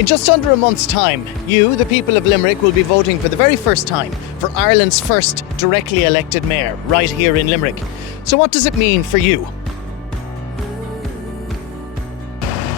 In just under a month's time, you, the people of Limerick, will be voting for the very first time for Ireland's first directly elected mayor, right here in Limerick. So what does it mean for you?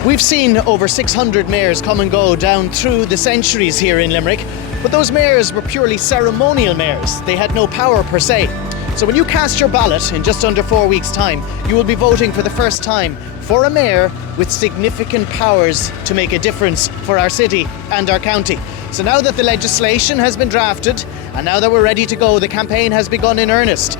We've seen over 600 mayors come and go down through the centuries here in Limerick, but those mayors were purely ceremonial mayors. They had no power per se. So when you cast your ballot in just under 4 weeks' time, you will be voting for the first time for a mayor with significant powers to make a difference for our city and our county. So now that the legislation has been drafted and now that we're ready to go, the campaign has begun in earnest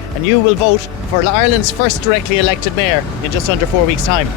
and you will vote for Ireland's first directly elected mayor in just under 4 weeks' time.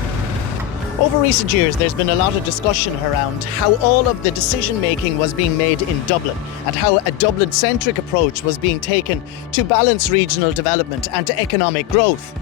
Over recent years, there's been a lot of discussion around how all of the decision-making was being made in Dublin and how a Dublin-centric approach was being taken to balance regional development and to economic growth.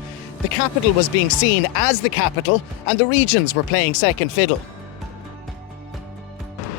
The capital was being seen as the capital and the regions were playing second fiddle.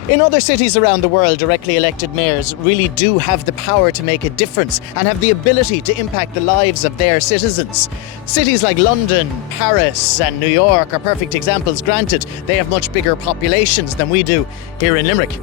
In other cities around the world, directly elected mayors really do have the power to make a difference and have the ability to impact the lives of their citizens. Cities like London, Paris and New York are perfect examples. Granted, they have much bigger populations than we do here in Limerick.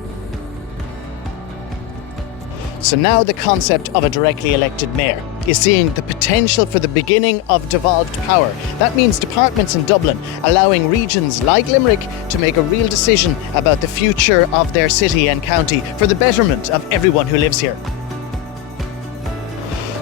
So now the concept of a directly elected mayor is seeing the potential for the beginning of devolved power. That means departments in Dublin allowing regions like Limerick to make a real decision about the future of their city and county for the betterment of everyone who lives here.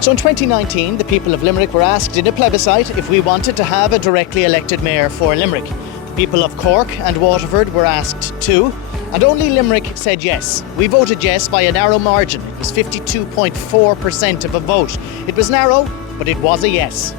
So in 2019, the people of Limerick were asked in a plebiscite if we wanted to have a directly elected mayor for Limerick. The people of Cork and Waterford were asked too, and only Limerick said yes. We voted yes by a narrow margin. It was 52.4% of a vote. It was narrow, but it was a yes.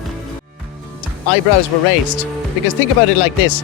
Eyebrows were raised, because think about it like this.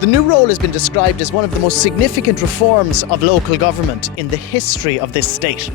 The new role has been described as one of the most significant reforms of local government in the history of this state.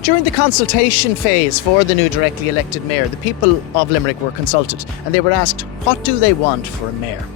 During the consultation phase for the new directly elected mayor, the people of Limerick were consulted and they were asked, what do they want for a mayor?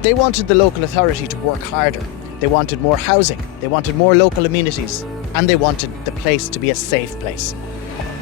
They wanted the local authority to work harder. They wanted more housing, they wanted more local amenities, and they wanted the place to be a safe place.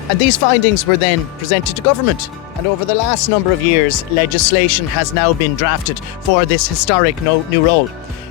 And these findings were then presented to government. And over the last number of years, legislation has now been drafted for this historic new role.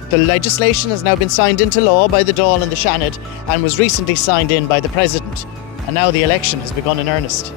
The legislation has now been signed into law by the Dáil and the Seanad and was recently signed in by the President. And now the election has begun in earnest.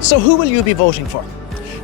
So who will you be voting for?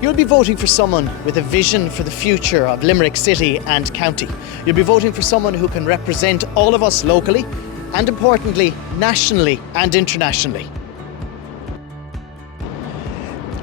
You'll be voting for someone with a vision for the future of Limerick City and County. You'll be voting for someone who can represent all of us locally and, importantly, nationally and internationally.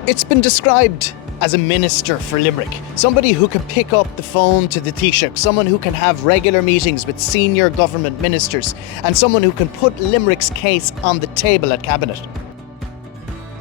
It's been described as a minister for Limerick, somebody who can pick up the phone to the Taoiseach, someone who can have regular meetings with senior government ministers, and someone who can put Limerick's case on the table at Cabinet.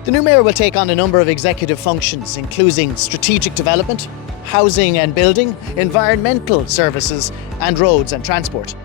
The new mayor will take on a number of executive functions, including strategic development, housing and building, environmental services, and roads and transport.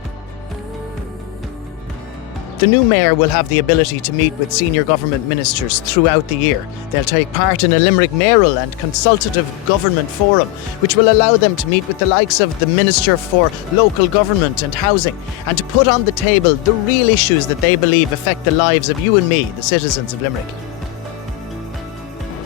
The new mayor will have the ability to meet with senior government ministers throughout the year. They'll take part in a Limerick mayoral and consultative government forum, which will allow them to meet with the likes of the Minister for Local Government and Housing, and to put on the table the real issues that they believe affect the lives of you and me, the citizens of Limerick.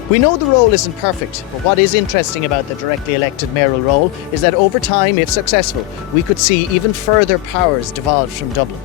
We know the role isn't perfect, but what is interesting about the directly elected mayoral role is that over time, if successful, we could see even further powers devolved from Dublin.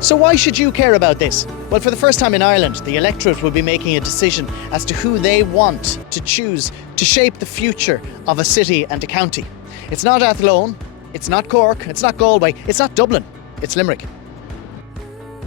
So why should you care about this? Well, for the first time in Ireland, the electorate will be making a decision as to who they want to choose to shape the future of a city and a county. It's not Athlone, it's not Cork, it's not Galway, it's not Dublin, it's Limerick.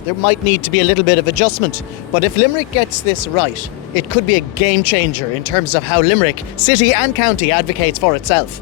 There might need to be a little bit of adjustment, but if Limerick gets this right, it could be a game changer in terms of how Limerick, city and county, advocates for itself.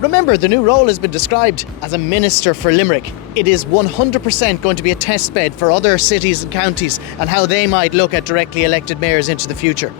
Remember, the new role has been described as a minister for Limerick. It is 100% going to be a test bed for other cities and counties and how they might look at directly elected mayors into the future.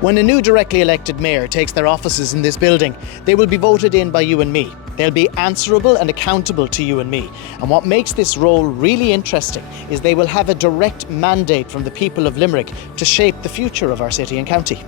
When a new directly elected mayor takes their offices in this building, they will be voted in by you and me. They'll be answerable and accountable to you and me. And what makes this role really interesting is they will have a direct mandate from the people of Limerick to shape the future of our city and county.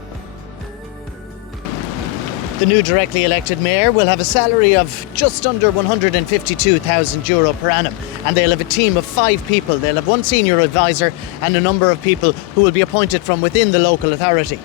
The new directly elected mayor will have a salary of just under €152,000 per annum, and they'll have a team of 5 people. They'll have 1 senior advisor and a number of people who will be appointed from within the local authority.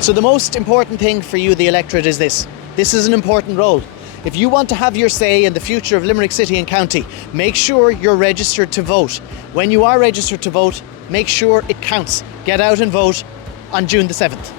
So the most important thing for you, the electorate, is this. This is an important role. If you want to have your say in the future of Limerick City and County, make sure you're registered to vote. When you are registered to vote, make sure it counts. Get out and vote on June the 7th.